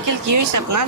Uncle কি হয়েছে আপনার?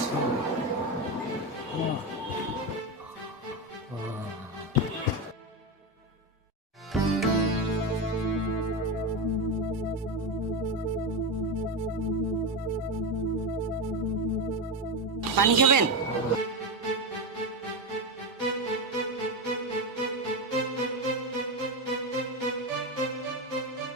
পানি খাবেন?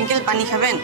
আঙ্কেল পানি খাবেন?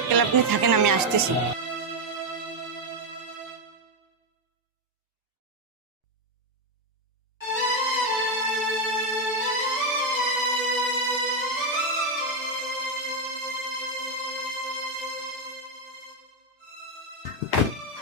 আঙ্কেল আপনি থাকেন, আমি আসতেছি।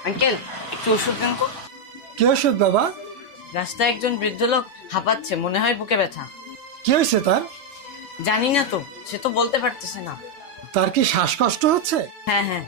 আঙ্কেল একটু ওষুধ দেন তো। কি ওষুধ বাবা? রাস্তায় একজন বৃদ্ধ লোক হাঁপাচ্ছে, মনে হয় বুকে ব্যথা। কি হয়েছে তার? জানি না তো, সে তো বলতে পারতেছে না। তার কি শ্বাসকষ্ট হচ্ছে? হ্যাঁ হ্যাঁ।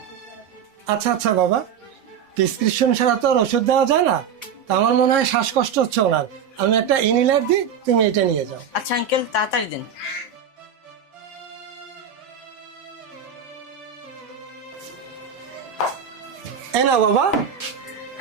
আচ্ছা আচ্ছা বাবা, প্রেসক্রিপশন ছাড়া তো আর ওষুধ দেওয়া যায় না। তা আমার মনে হয় শ্বাসকষ্ট হচ্ছে ওনার। আমি একটা ইনহেলার দিই, তুমি এটা নিয়ে যাও। আচ্ছা আঙ্কেল তাড়াতাড়ি দেন। এই না বাবা,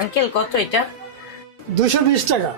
আঙ্কেল কত এটা? 220 টাকা।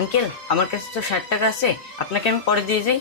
আঙ্কেল আমার কাছে তো 60 টাকা আছে, আপনাকে আমি পরে দিয়ে যাই।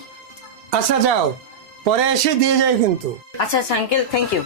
আচ্ছা যাও, পরে এসে দিয়ে যাই কিন্তু। আচ্ছা আচ্ছা আঙ্কেল, থ্যাংক ইউ।